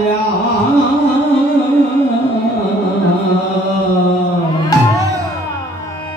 आया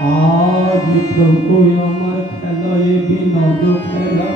आज प्रभु अमर खेलाए विनोद खेला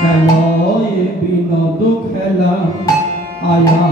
खेलाए विनोद खेला आया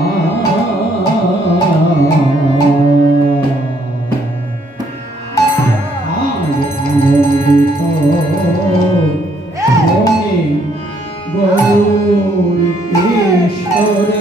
गौर किशोर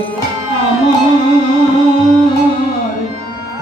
अमर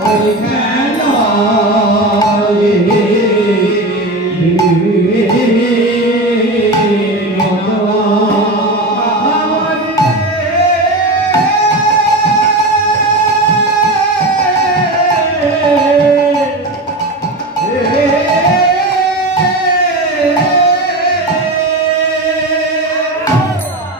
और खेलाए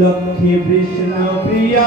लक्ष्मी विष्णु प्रिया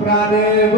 प्राणेव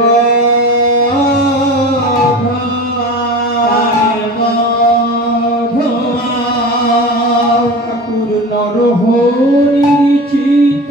ठाकुर नरहरि चित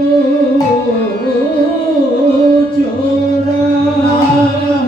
चोरा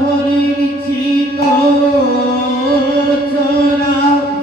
हरि चित चोरा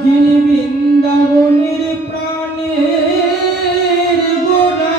जिनि बृंदावनेर प्राणेर गोरा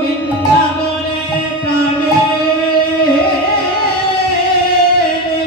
बृंदावनेर प्राणेर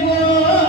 गोरा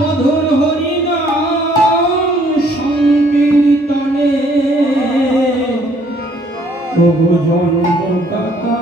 मधुर हरि नाम संकीर्तने प्रभु जन्मदाता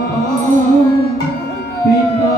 पिता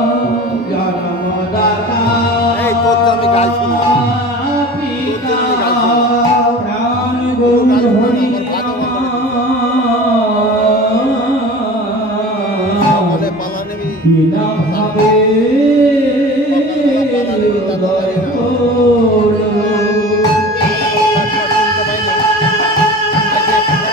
जन्मदाता पिता प्राण गौर हरि बिना भावे हृदय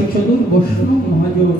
দশচতুর বৈষ্ণব মহাজন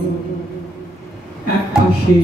এক পাশে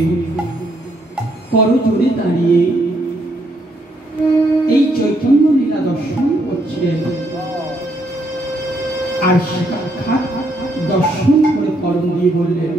করজোড়ে দাঁড়িয়ে এই চৈতন্য লীলা দর্শন করছিলেন। আর সাক্ষাৎ দর্শন করে করণ দিয়ে বললেন,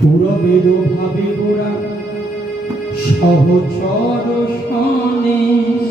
পুরবেদ ভাবে গোরা সহচর সনে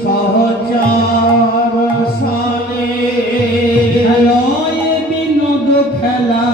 সহচর সনে খেলায় বিনোদ খেলা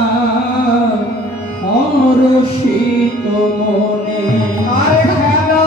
হরষিত মনে। আর খেলা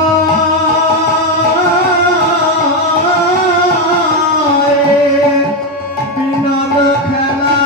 বিনোদ খেলা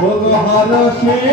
ভোগ হরষিত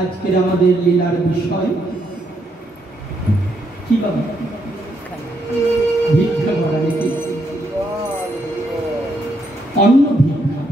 আজকের আমাদের লীলার বিষয় কি বাবা? ভিক্ষা করা নাকি? অন্ন ভিক্ষা।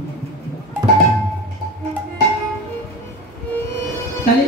তাহলে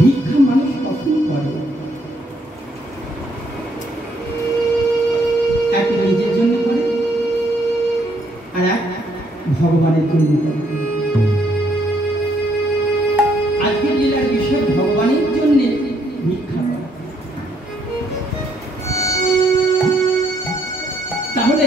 ভিক্ষা মানুষ কখন করে? এক নিজের জন্য করে, আর এক ভগবানের জন্য করে। আজকের লীলার বিষয় ভগবানের জন্য ভিক্ষা করা। তাহলে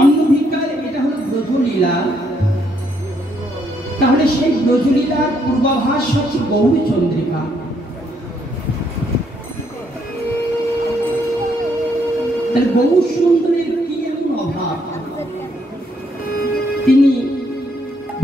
অন্ন ভিক্ষার এটা হলো ব্রজলীলা। তাহলে সেই ব্রজলীলার পূর্বাভাস হচ্ছে গৌরী চন্দ্রিকা। তাহলে গৌর সুন্দরের কি এমন অভাব তিনি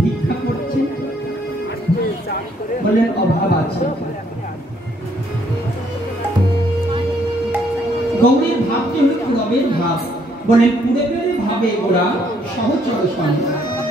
ভিক্ষা করছেন? বললেন অভাব আছে। গৌরীর ভাবটি হল পুরবের ভাব। বলেন পুরবের ভাবে ওরা সহচর সনে,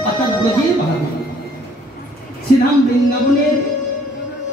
অর্থাৎ ব্রজের ভাবে। শ্রীধাম বৃন্দাবনের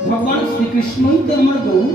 ভগবান শ্রীকৃষ্ণই তো আমার গৌর,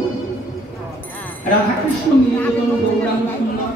রাধাকৃষ্ণ মিলিত কোনো গৌরাঙ্গ সুন্দর।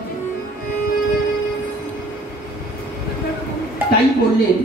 তাই বললেন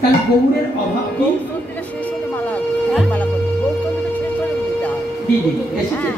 তাহলে গৌরের অভাব কি? দিদি এসেছে,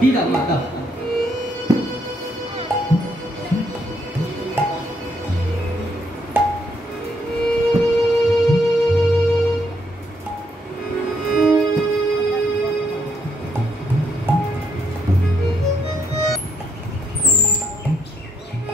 দিদা মাতা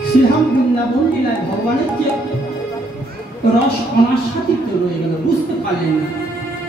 শ্রীধাম বৃন্দাবন লীলায় ভগবানের যে রস অনাস্বাদিত রয়ে গেল, বুঝতে পারলেন না।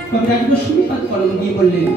কবিরাজ গোস্বামীপাদ কলম দিয়ে বললেন,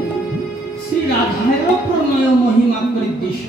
শ্রী রাধায় প্রণয় মহিমা কৃদ্দৃশ্য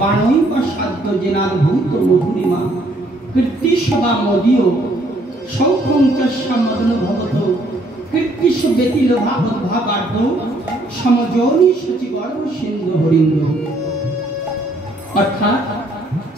বাণৈ বা সাধ্য জেনার ভূত মধুরিমা কৃত্তিস্ব বা মদীয় সৌখঞ্চস্যা মদন ভবত কৃত্তিস্ব ব্যতিলোভা উদ্ভাবার্ধ সমজনী সচি গর্ভ সিন্ধু হরিন্দ। অর্থাৎ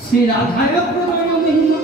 শ্রী রাধায় প্রণয় মহিমা,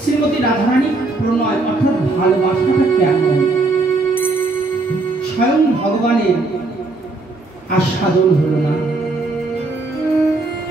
শ্রীমতী রাধারানী প্রণয় অর্থাৎ ভালোবাসাটা কেমন, স্বয়ং ভগবানের আস্বাদন হলো না।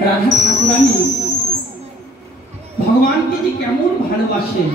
রাধা ঠাকুরানী ভগবানকে যে কেমন ভালোবাসেন,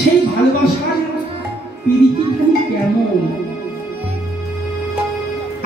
সেই ভালোবাসার প্রীতিখানি কেমন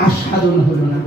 আস্বাদন হলো না,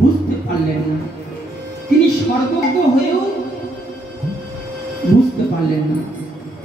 বুঝতে পারলেন না। তিনি সর্বজ্ঞ হয়েও বুঝতে পারলেন না।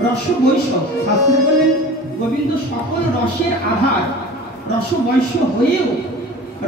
রস বৈষ্ণব শাস্ত্রে বলেন গোবিন্দ সকল রসের আধার, রস বৈষ্ণব হয়েও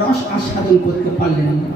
রস আস্বাদন করতে পারলেন না।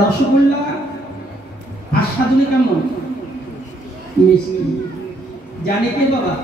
রসগোল্লা আস্বাদনে কেমন? মিষ্টি। জানে কে বাবা?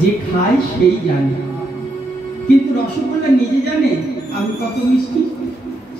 যে খায় সেই জানে। কিন্তু রসগোল্লা নিজে জানে আমি কত মিষ্টি?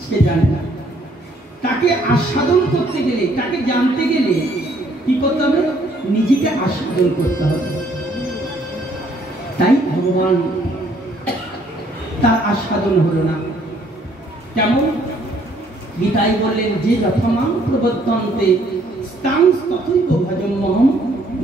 সে জানে না। তাকে আস্বাদন করতে গেলে, তাকে জানতে গেলে কি করতে হবে? নিজেকে আস্বাদন করতে হবে। তাই ভগবান তার আস্বাদন হলো না। কেমন? গীতায় বললেন যে যথমাং প্রবর্তন্তে স্তাং তথৈব ভজম্যহম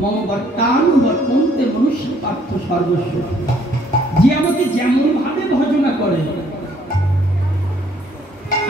মম বর্তানুবর্তন্তে মনুষ্য পার্থ সর্বস্ব। যে আমাকে যেমন ভাবে ভজনা করে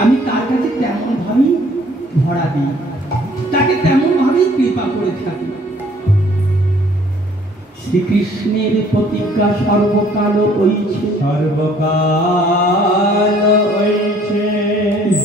আমি তার কাছে তেমন ভাবেই ভরা দিই। সর্বকাল হইছে সর্বকাল হইছে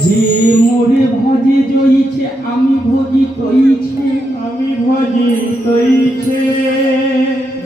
যে মোরে ভজে জইছে আমি ভজি তইছে আমি ভজি তৈছে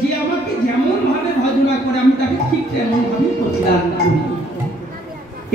যে আমাকে যেমন ভাবে ভজনা করে আমি তাকে ঠিক তেমন ভাবে প্রতিদান করি।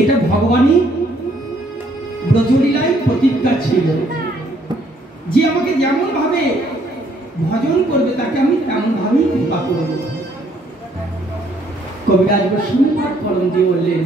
এটা ভগবানই ব্রজলীলায় প্রতিজ্ঞা ছিল, যে আমাকে যেমন ভাবে ভজন করবে তাকে আমি তেমন ভাবেই কৃপা করব। কবিরাজ গোস্বামীপাদ কলম দিয়ে বললেন,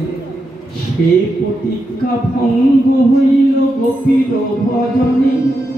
সে প্রতিজ্ঞা ভঙ্গ হইল গোপীর ভজনে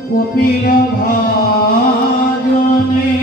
কপিল ভজনে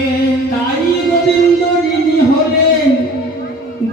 তাই গোবিন্দ ঋণী হলেন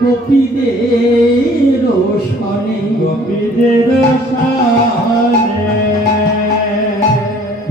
গোপীদের শনে গোপীদের সানে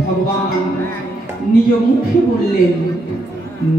ভগবান নিজ মুখে বললেন,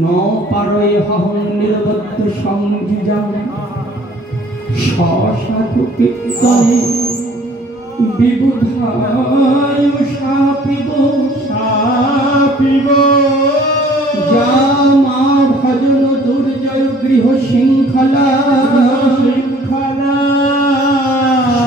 ন পারয় হহং নিরবদ্ধ সংযুজাম সাধু কীর্তনে বিবুধায় শাপিব সাপিব যা মা ভজন দুর্জয় গৃহ শৃঙ্খলা শৃঙ্খলা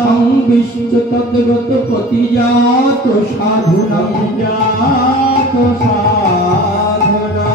সংবিষ্ট তদ্গত পতিজাত সাধুনাম জাত সাধনা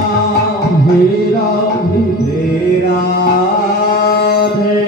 হে রাধে হে রাধে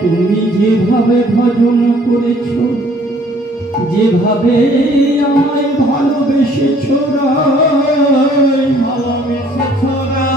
তুমি যেভাবে ভজন করেছ, যেভাবে আমায় ভালোবেসেছ ভালোবেসে ছোড়া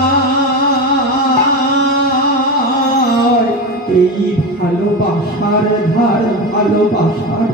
এই ভালোবাসার ধার ভালোবাসার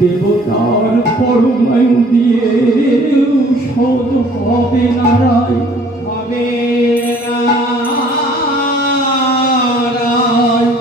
দেবতার পরমায়ু দিয়ে শোধ হবে নারায় হবে না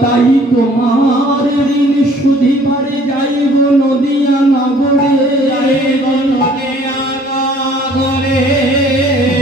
তাই তোমার ঋণ সুধিবারে যাইব নদিয়া নগরে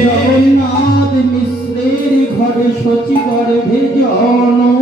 জগন্নাথ মিশ্রের ঘরে শচী গর্ভে জনম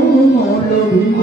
লভিব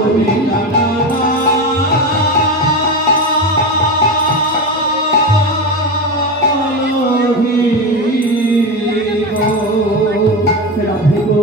রাধে গো,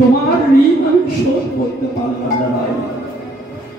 তোমার ঋণ আমি শোধ করতে পারলাম না।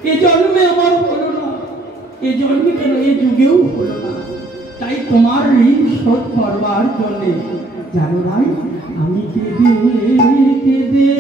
এ জন্মে আমার হলো না, এ জন্মে কেন এই যুগেও হলো না। তাই তোমার ঋণ শোধ করবার জন্য জানো রাই আমি কেঁদে কেঁদে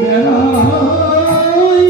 বেড়াই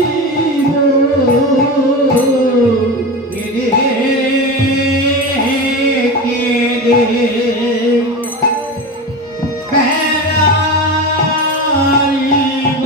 কেদে কেদে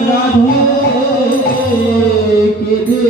রাধে কেঁদে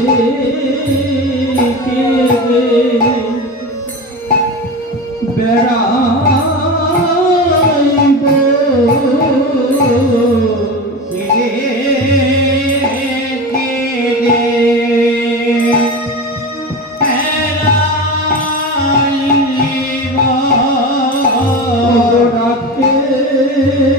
কেঁদে বেড়াইব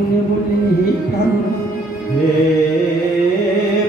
শুনে বললেন, হে প্রাণ, হে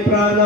প্রাণ,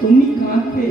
তুমি কাঁদবে?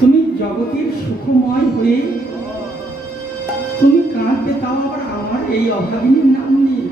তুমি জগতের সুখময় হয়ে তুমি কাঁদবে, তাও আবার আমার এই অভাবিনীর নাম নিয়ে?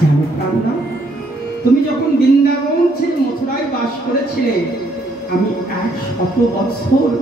জানো প্রাণনা, তুমি যখন বৃন্দাবন ছেড়ে মথুরায় বাস করেছিলে, আমি 100 বৎসর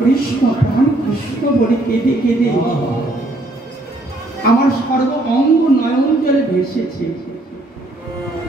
কৃষ্ণ প্রাণ কৃষ্ণ বলে কেঁদে কেঁদে আমার সর্ব অঙ্গ নয়ন জলে ভেসেছে।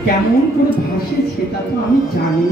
কেমন করে ভাসেছে তা তো আমি জানি।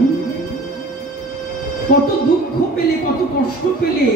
কত দুঃখ পেলে, কত কষ্ট পেলে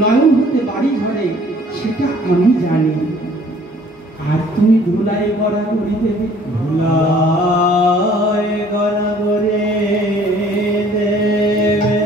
নয়ন হতে বাড়ি ধরে, সেটা আমি জানি। আর তুমি ধুলায় গড়াগড়ি দেবে, ধুলায় গড়াগড়ি দেবে।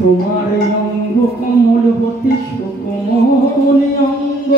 তোমার অঙ্গ কমল হতে সুকোমল অঙ্গ,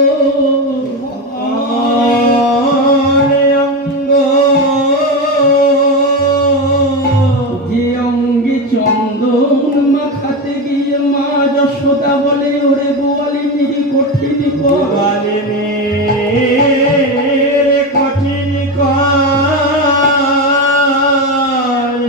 অঙ্গ যে অঙ্গে চন্দন মাখাতে গিয়ে মা যশোদা বলে, ওরে গোয়ালিনী কঠিন কর,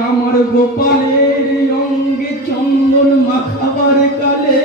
আমার গোপালের অঙ্গে চন্দন মাখাবার কালে,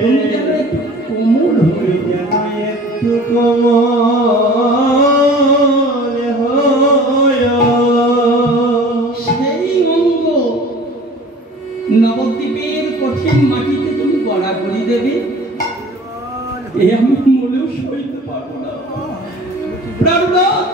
তুমি যেন একটু কোমল হয়ে যাও। একটু কোমল হয়। সেই অঙ্গ নবদ্বীপের কঠিন মাটিতে তুমি গড়াগড়ি দেবে, এ আমি মনেও সইতে পারবো না। প্রাণনাথ,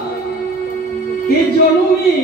এ জন্মে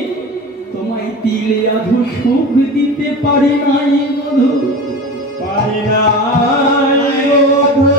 তোমায় দিলে আধো সুখ দিতে পারে নাই মধু, পারি নাই বধূ।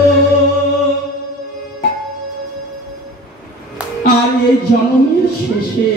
আর এই জন্মের শেষে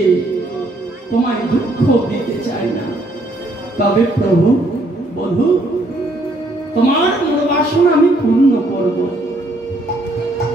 তোমায় দুঃখ দিতে চাই না। তবে প্রভু বধূ, তোমার মনোবাসনা আমি পূর্ণ করব।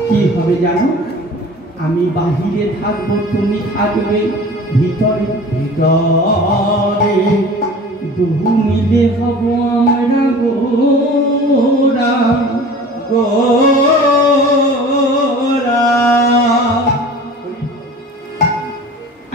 কি হবে জানো? আমি বাহিরে থাকবো, তুমি থাকবে ভিতরে। ভিতরে দুহু মিলে হব আমরা গোরা, গোরা।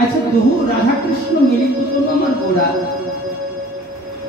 আচ্ছা, দুহু রাধা কৃষ্ণ মিলিত তো আমার গোরা,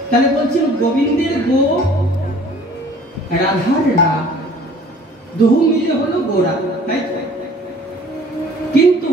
তাহলে বলছেন গোবিন্দের গো, রাধার রা, দুহু মিলে হলো গোরা, তাই তো? কিন্তু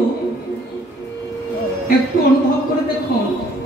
একটু অনুভব করে দেখুন,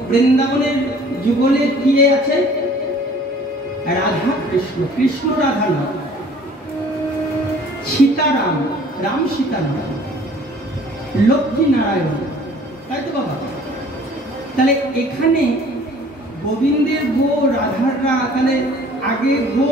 বৃন্দাবনের যুগলে কি আছে? রাধা কৃষ্ণ, কৃষ্ণ রাধা নয়, সীতারাম, রাম সীতারাম, লক্ষ্মী নারায়ণ, তাই তো বাবা? তাহলে এখানে গোবিন্দের গো, রাধার রা, তাহলে আগে গো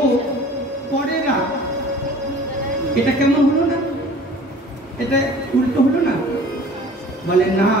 পরে রা, এটা কেমন হলো না? এটা উল্টো হলো না? বলে না।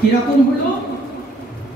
কিরকম হলো?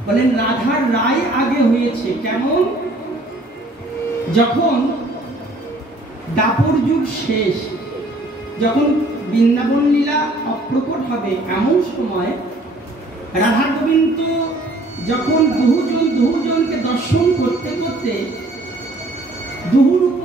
বলেন রাধার রায় আগে হয়েছে। কেমন? যখন দাপর যুগ শেষ, যখন বৃন্দাবন লীলা অপ্রকট হবে, এমন সময় রাধা গোবিন্দ যখন দুজনকে দর্শন করতে করতে, দুহুরূপ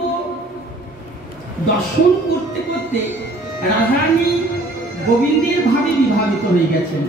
দর্শন করতে করতে রাধারানী গোবিন্দের ভাবে বিভাবিত হয়ে গেছেন।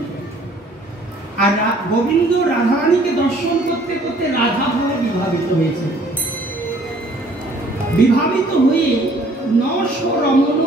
আর গোবিন্দ রাধারানীকে দর্শন করতে করতে রাধা ভাবে বিভাবিত হয়েছে। বিভাবিত হয়ে নশ রমণ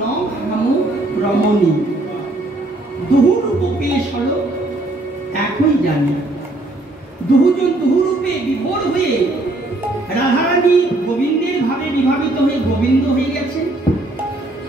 ন ভাম রমণী, দুহুরূপ পেশ হলো একই জানি। দুহুজন দুহুরূপে বিভোর হয়ে রাধারানী গোবিন্দের ভাবে বিভাবিত হয়ে গোবিন্দ হয়ে গেছেন,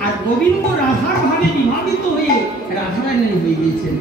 আর গোবিন্দ রাধার ভাবে বিভাবিত হয়ে রাধারানী হয়ে গিয়েছেন।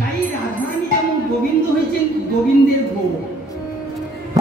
তাই রাধারানী যেমন গোবিন্দ হয়েছেন, গোবিন্দের গো,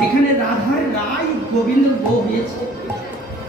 এখানে রাধার রায় গোবিন্দের গো হয়েছে।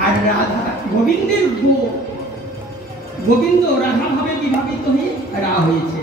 আর রাধা গোবিন্দের গো, গোবিন্দ রাধা ভাবে বিভাবিত হয়ে রা হয়েছে।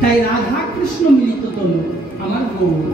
তাই রাধা কৃষ্ণ মিলিত তনু আমার গৌর।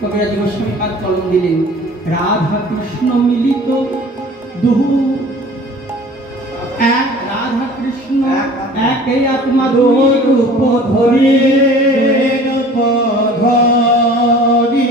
কবিরাজ গোস্বামী পাদ কলম দিলেন, রাধা কৃষ্ণ মিলিত দুহু এক, রাধা কৃষ্ণ একই আত্মা দুই রূপ ধরি, রূপ ধরি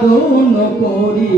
সাধন করি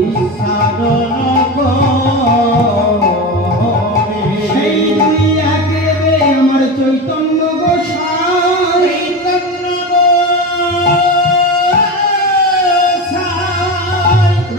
সেই দুই একে আমার চৈতন্য গোসাই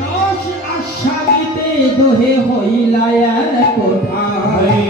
রস আস্বাদিতে দোহে হইলা এক কোঠায়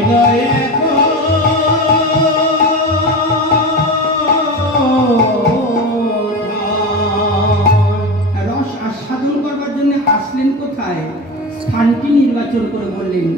রস আস্বাদন করবার জন্য আসলেন কোথায়? স্থানটি নির্বাচন করে বললেন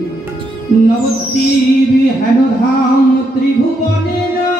নবদ্বীপ হেনধাম ত্রিভুবনে না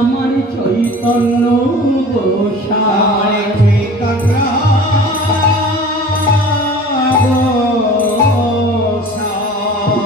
আমার চৈতন্য গোসাই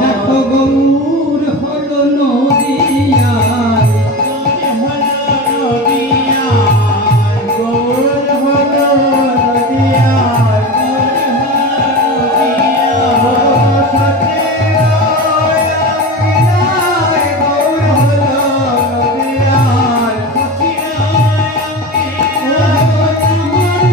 দেখো গৌর হলো নদিয়া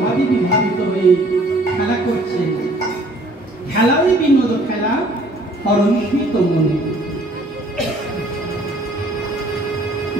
ভাবি বিভাবিত হয়ে খেলা করছে। খেলারই বিনোদ খেলা হরণস্মিত মনে।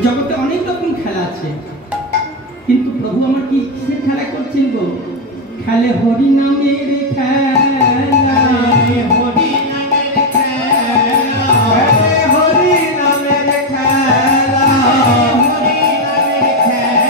জগতে অনেক রকম খেলা আছে, কিন্তু প্রভু আমার কি কিসের খেলা করছেন গো? খেলে হরি নামের খেলা, হরি নামের খেলা, হরি নামের খেলা, হরি নামের খেলা,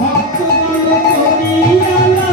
ভক্তগণ করিয়ালা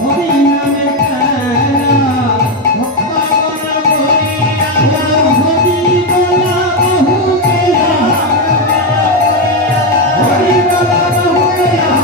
হরি নামের খেলা, ভক্তগণ করিয়ালা হরি বলা বহু খেলা, হরি বলা বহু খেলা,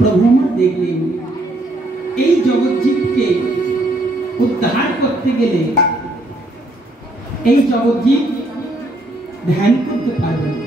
প্রভু আমার দেখলেন এই জগৎজীবকে উদ্ধার করতে গেলে এই জগৎজীব ধ্যান করতে পারবে না,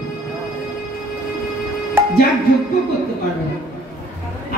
যার যজ্ঞ করতে পারবে না,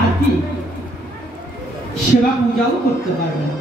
আর কি সেবা পূজাও করতে পারবে না।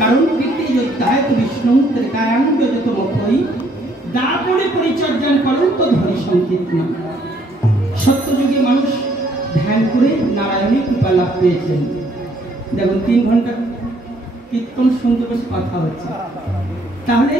কারণ কীর্তি যোদ্ধায় তো বিষ্ণু ত্রেতায়াং যতমক্ষই দাপরে পরিচর্যান করেন তো ধরি সংকীর্তন। সত্যযুগে মানুষ ধ্যান করে নারায়ণের কৃপা লাভ পেয়েছেন। দেখুন 3 ঘন্টা কীর্তন শুনতে বসে কথা হচ্ছে। তাহলে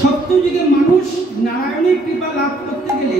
সত্যযুগে মানুষ নারায়ণের কৃপা লাভ করতে গেলে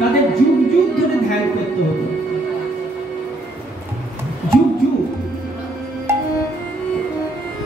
তাদের যুগ যুগ ধরে ধ্যান করতে হতো, যুগ যুগ।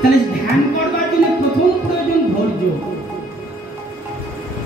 তাহলে ধ্যান করবার জন্য প্রথম প্রয়োজন ধৈর্য।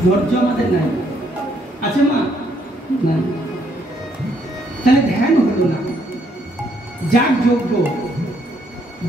ধৈর্য আমাদের নাই, আছে মা? নাই। তাহলে ধ্যান হলো না। যার যজ্ঞ,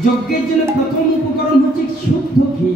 যজ্ঞের জন্য প্রথম উপকরণ হচ্ছে শুদ্ধ ঘি।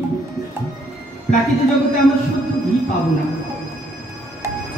প্রাকৃত জগতে আমরা শুদ্ধ ঘি পাবো না,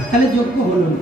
তাহলে যজ্ঞ হলো না।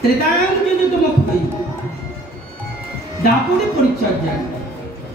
ত্রেতায়াং যতমক্ষই দাপরে পরিচর্যা,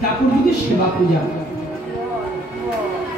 দাপর যুগে সেবা পূজা।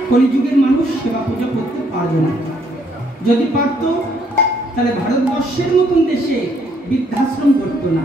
কলিযুগের মানুষ সেবা পূজা করতে পারবে না। যদি পারত তাহলে ভারতবর্ষের মতন দেশে বৃদ্ধাশ্রম করতো না।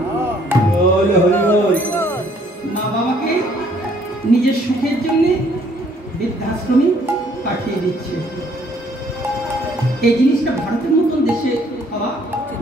মা বাবাকে নিজের সুখের জন্য বৃদ্ধাশ্রমে পাঠিয়ে দিচ্ছে। এই জিনিসটা ভারতের মতন দেশে হওয়া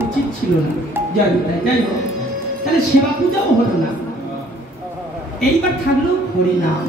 উচিত ছিল না। যাই হোক, তাহলে সেবা পূজাও হলো না। এইবার থাকলো হরিনাম।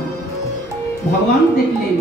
ভগবান দেখলেন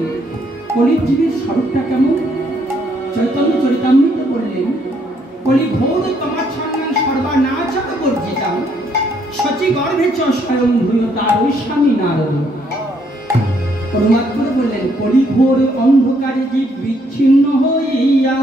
কলির জীবের স্বরূপটা কেমন। চৈতন্য চরিতামৃতে বললেন কলি ঘোর তমাচ্ছন্নাং সর্বানাচত বর্জিতাং সচি গর্ভে চ স্বয়ং ভূয়তার ওই স্বামী নারদ। অনুবাদ করে বললেন কলি ঘোর অন্ধকারে জীব বিচ্ছিন্ন হইয়া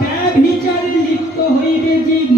ব্যভিচারে লিপ্ত হইবে জীব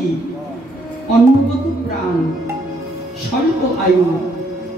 জীব, অন্নগত প্রাণ, স্বল্প আয়ু,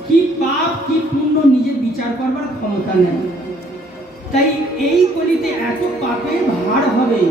কি পাপ কি পুণ্য নিজে বিচার করবার ক্ষমতা নেই। তাই এই কলিতে এত পাপের ভার হবে,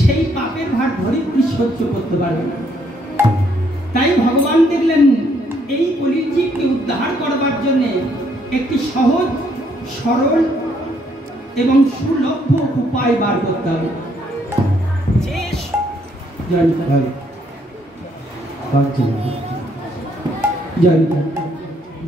সেই পাপের ভার ধরিত্রী সহ্য করতে পারবে না। তাই ভগবান দেখলেন এই কলির জীবকে উদ্ধার করবার জন্য একটি সহজ, সরল এবং সুলভ্য উপায় বার করতে হবে।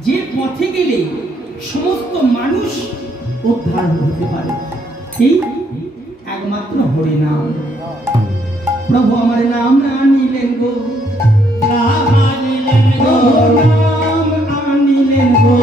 যে পথে গেলে সমস্ত মানুষ উদ্ধার হতে পারে, এই একমাত্র হরি নাম। প্রভু আমার নাম আনিলেন গো, নাম আনিলেন গো, নাম আনিলেন গো,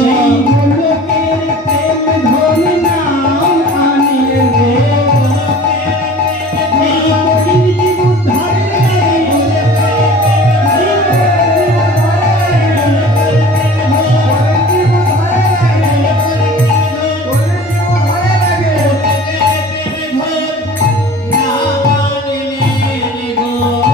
সেই গোলকের প্রেম ধন নাম আনিলেন গো।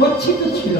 গচ্ছিত ছিল,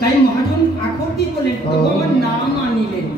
তাই মহাজন আখর দিয়ে বলেন ভগবান নাম আনিলেন,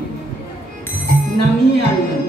নামিয়ে আনলেন।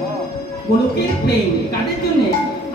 গোলকের প্রেম কাদের জন্য?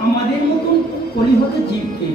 আমাদের মতন কলিহত জীবকে,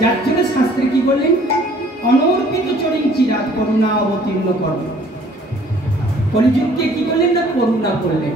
যার জন্য শাস্ত্রে কি বললেন? অনর্পিত চরিং চিরাত করুণা অবতীর্ণ করো। কলিযুগকে কি বললেন? না করুণা করলেন।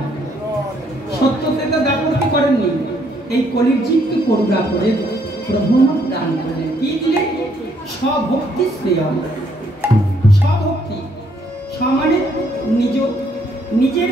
সত্যতা দাপর কি করেননি, এই কলির জীবকে করুণা করে প্রভু দান করলেন। কি দিলেন? স্বভক্তি শ্রেয়। স্বভক্তি মানে নিজের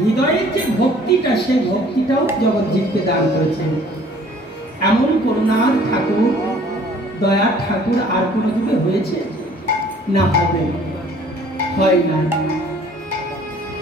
হৃদয়ের যে ভক্তিটা, সেই ভক্তিটাও জগৎ জীবকে দান করেছেন। এমন করুণার ঠাকুর, দয়ার ঠাকুর আর কোনো যুগে হয়েছে? না, হবে, হয় না।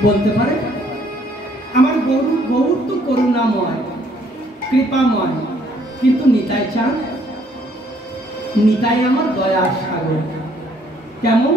বলতে পারে আমার গৌর তো করুণাময়, কৃপাময়, কিন্তু নিতাই চান, নিতাই আমার দয়ার সাগর। কেমন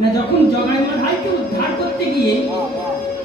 না, যখন জগাই মাধাইকে উদ্ধার করতে গিয়ে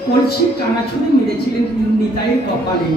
কলসির কানাছুরি মেরেছিলেন নিতাইয়ের কপালে,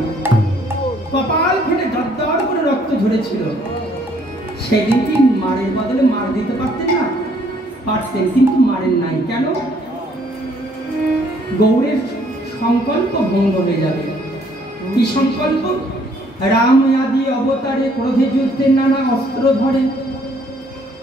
কপাল ফেটে দরদর করে রক্ত ঝরেছিল। সেদিন কি মারের বদলে মার দিতে পারতেন না? পারতেন, কিন্তু মারেন নাই। কেন? গৌরের সংকল্প ভঙ্গ হয়ে যাবে। কি সংকল্প? রাম আদি অবতারে ক্রোধে যুদ্ধের নানা অস্ত্র ধরে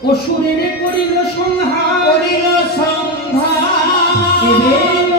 অসুরের করিল সংহার,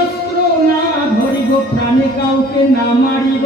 অস্ত্র না ধরিব, প্রাণে কাউকে না মারিব,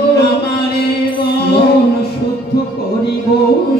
মন শুদ্ধ করিব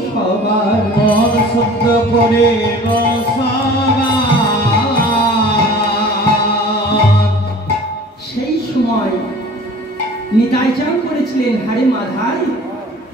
সবার, মন শুদ্ধ করিব সবার। সেই সময় নিতাই চান করেছিলেন, হারে মাধাই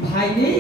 ভাই রে,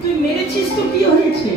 তুই মেরেছিস তো কি হয়েছে?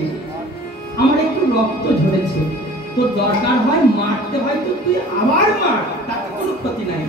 আমার একটু রক্ত ঝরেছে, তোর দরকার হয় মারতে হয় তো তুই আবার মার, তাতে কোনো ক্ষতি নাই।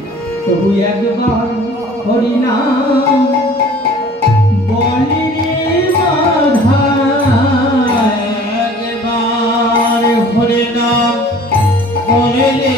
তবু একবার হরিনাম বলি রে মাধাই, একবার হরিনাম বলি রে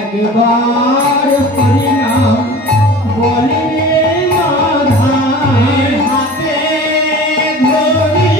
একবার হরিনাম বলে রে মাধাই, হাতে ধরি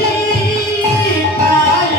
পায়ে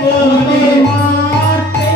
পড়ে, মারতে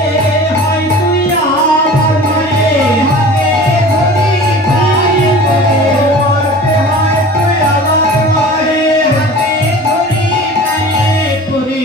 হয় তুই আমার মায়ে, হাতে ধরি পায়ে পড়ে, মারতে হয় তুই আমার মায়ে, হাতে ধরি পায়ে পড়ে।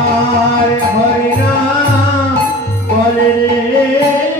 একবার হরিনাম বলে রে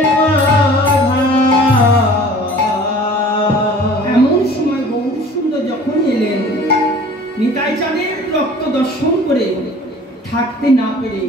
মাধাই। এমন সময় গৌর সুন্দর যখন এলেন, নিতাই চাঁদের রক্ত দর্শন করে থাকতে না পেরে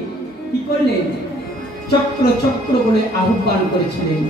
কি করলেন? চক্র চক্র বলে আহ্বান করেছিলেন।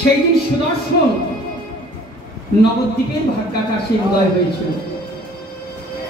সেই দিন সুদর্শন নবদ্বীপের ভাগ্যাকাশে উদয় হয়েছিল।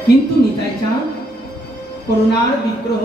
কিন্তু নিতাই চাঁদ করুণার বিগ্রহ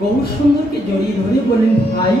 গৌর সুন্দরকে জড়িয়ে ধরে বললেন, ভাই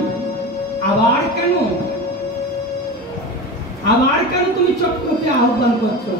আবার কেন? আবার কেন তুমি চক্রকে আহ্বান করছো?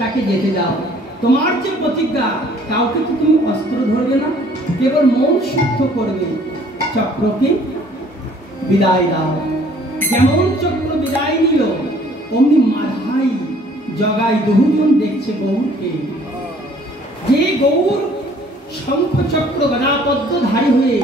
তাকে যেতে দাও। তোমার যে প্রতিজ্ঞা, কাউকে তো তুমি অস্ত্র ধরবে না, কেবল মন শুদ্ধ করবে। চক্রকে বিদায় দাও। যেমন চক্র বিদায় নিল, অমনি মাধাই জগাই দুজন দেখছে গৌরকে। যে গৌর শঙ্খ চক্র গদা পদ্মধারী হয়ে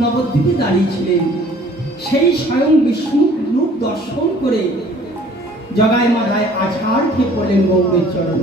নবদ্বীপে দাঁড়িয়েছিলেন, সেই স্বয়ং বিষ্ণু রূপ দর্শন করে জগাই মাধায় আছাড় খেয়ে পড়লেন গৌরের চরণ।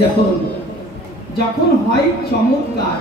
দেখুন, যখন হয় চমৎকার,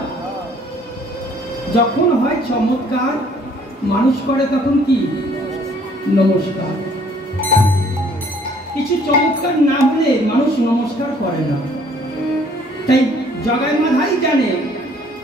যখন হয় চমৎকার মানুষ করে তখন কি নমস্কার। কিছু চমৎকার না হলে মানুষ নমস্কার করে না। তাই জগাই মাধাই জানে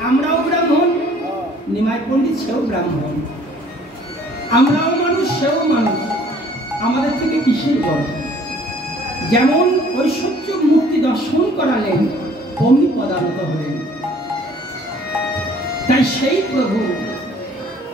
আমরাও ব্রাহ্মণ, নিমাই পণ্ডিত সেও ব্রাহ্মণ, আমরাও মানুষ সেও মানুষ, আমাদের থেকে কিসের গর্ব। যেমন ঐশ্বর্য মুক্তি দর্শন করালেন, অমনি পদানত হলেন। তাই সেই প্রভু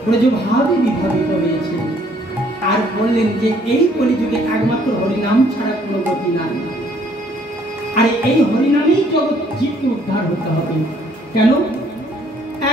ব্রজভাবে বিভাবিত হয়েছে আর বললেন যে এই কলিযুগে একমাত্র হরিনাম ছাড়া কোনো গতি নাই। আর এই হরিনামেই জগৎ জীবকে উদ্ধার হতে হবে। কেন?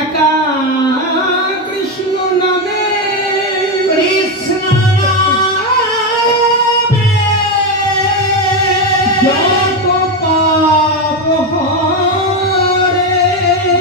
একা কৃষ্ণ নামে, কৃষ্ণ নামে যত পাপ হরে,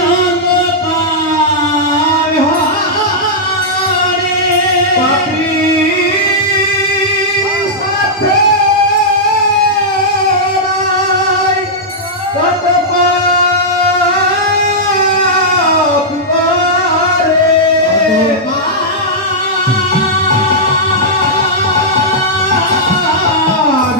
যত পাপ হরে, পাপী সাথে নাই, কত পাপ হরে,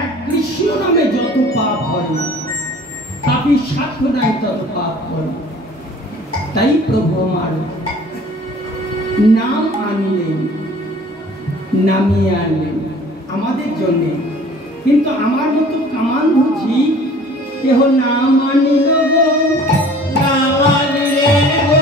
এক কৃষ্ণ নামে যত পাপ হরে, পাপীর সাধ্য নাই তত পাপ করে। তাই প্রভু আমার নাম আনলেন, নামিয়ে আনলেন আমাদের জন্য। কিন্তু আমার মতো কামান ধুচি কেহ নাম আনিল গো, নাম আনিলে গো,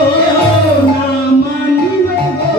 নাম আনিল গো,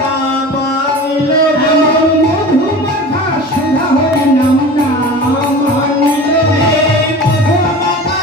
নাম আনিলে গো, এমন মধু মাখা সুধা হরি নাম, নাম আনিল হে মধু মাখা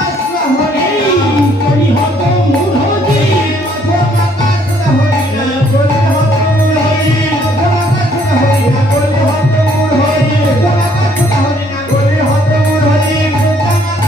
হরি এই করি হত মুধজি, মধু মাখা হরি বলে হত হরি, মধু মাখা হরি বলে হত হরি, মধু মাখা হরি না বলে হত হরি, মধু মাখা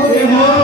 হরি নাম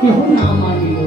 কেহ নাম আনিল।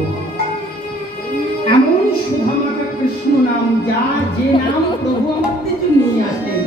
এমন সুধামাখা কৃষ্ণ নাম, যা যে নাম প্রভু আমাদের জন্য নিয়ে আসেন,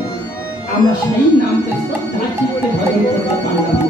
আমরা সেই নামকে শ্রদ্ধা চিত্তে ধারণ করতে পারলাম,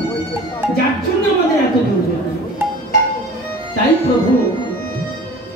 যার জন্য আমাদের এত দুর্গতি। তাই প্রভু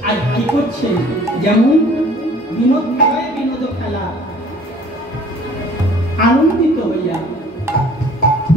আজ কি করছেন? যেমন বিনোদ খেলায় বিনোদ খেলা, আনন্দিত হইয়া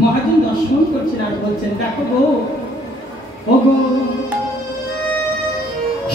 মহাজন দর্শন করছেন আর বলছেন, দেখো গো, ও গো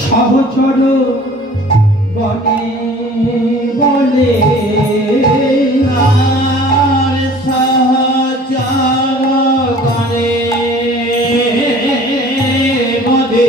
সহচর বনে বলে আর সহচর বনে বলে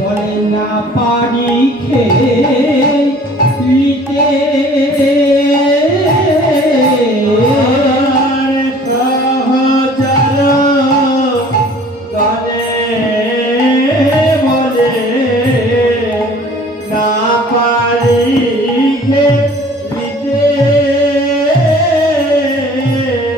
বলে না পারি খেলিতে, আর সহচর বনে বলে না পারি খেলিতে,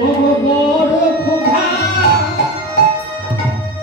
ও বড় ক্ষুধা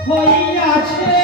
হইয়াছে,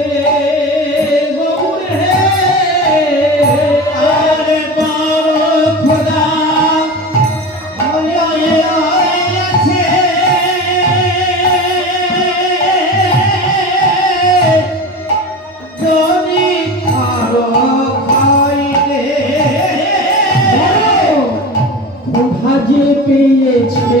যে পেয়েছে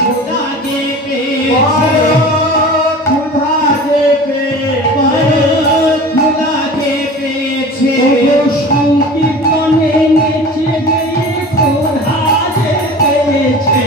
খোদা যে পেয়েছে খোদা যে পেয়েছে খোদা যে পেয়েছে সংকীর্তনে নেচে গিয়ে খোদা যে পেয়েছে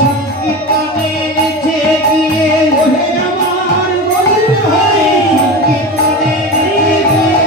সংকীর্তনে নেচে গিয়ে ওহে আমার মন হরি সংকীর্তনে নেচে গিয়ে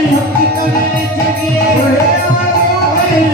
সংকীর্তনে নেচে গিয়ে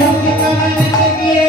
সংকীর্তনে নেচে গিয়ে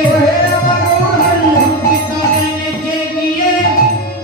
সংকীর্তনে নেচে গিয়ে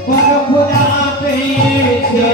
বড় খোদা পেয়েছে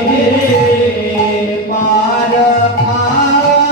পার পারে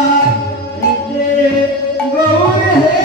গৌর হে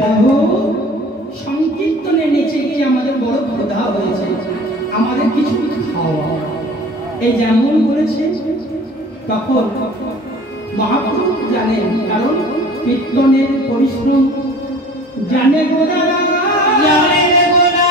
প্রভু সংকীর্তনে নেচে গিয়ে আমাদের বড় ক্ষুধা হয়েছে, আমাদের কিছু খাওয়া। এই যেমন বলেছে তখন মহাপ্রভু জানেন, কারণ কীর্তনের পরিশ্রম জানে গোরা জানে গোরা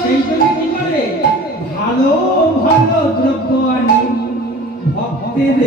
সেই জন্য কি করে ভালো ভালো দ্রব্য আনি ভক্তের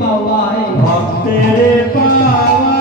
পাওয়ায় ভক্তের পাওয়া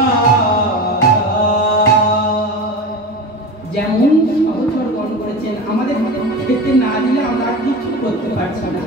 যেমন সহচরগণ করেছেন, আমাদের খেতে না দিলে আমরা আর কিছু করতে পারছি না,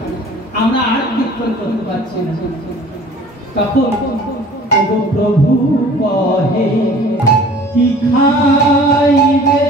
আমরা আর কীর্তন করতে পারছি না। তখন ওগো প্রভু কহে কি খাইবে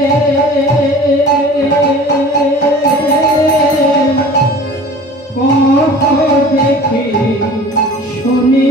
কহ দেখে শুনে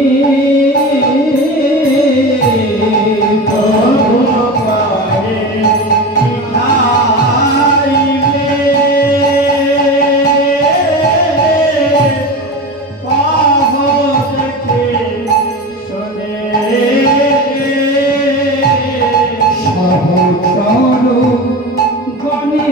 গণে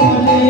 বলে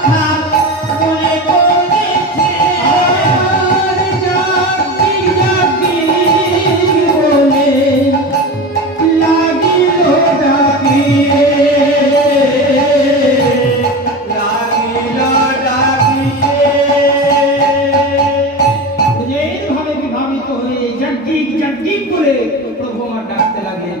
হয়ে জগদীপ জগদীপ বলে প্রভু আমার ডাকতে লাগলেন।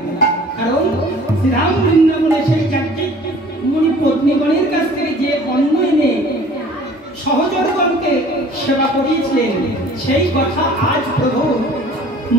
কারণ শ্রীরাম বৃন্দাবনে সেই জগদীপ মুনি পত্নীগণের কাছ থেকে যে অন্ন এনে সহচরগণকে সেবা করিয়েছিলেন, সেই কথা আজ প্রভু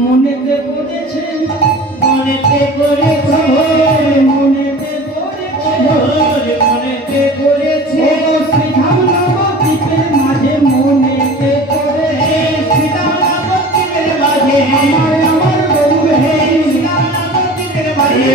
মনেতে পড়েছেন, মনেতে করেছে, মনেতে পড়েছে, মনেতে করেছে, শ্রীধাম নবদ্বীপের মাঝে মনেতে পড়েছে, শ্রীরাম নবদ্বীপের মাঝে আমার গরু হে, শ্রীরাম নবদ্বীপের মাঝে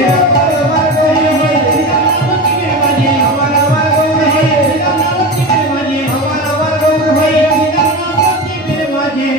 আমার গরু হে, শ্রীরাম নবদ্বীপের মাঝে আমার গরু হে, শ্রীরাম নবদ্বীপের মাঝে আমার গরু হে, শ্রীরাম নবদ্বীপের মাঝে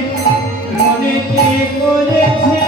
মনেতে করেছে।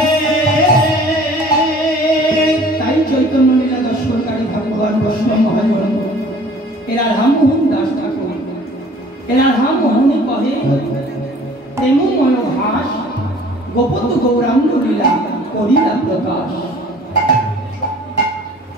তাই চৈতন্য লীলা দর্শনকারী ভগবান বৈষ্ণব মহাজন এরা রামমোহন দাস ঠাকুর, এরা রামমোহনে কহে প্রেমময় ভাস গোপত গৌরাঙ্গ লীলা করিলা প্রকাশ।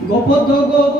গোপত গৌরাঙ্গ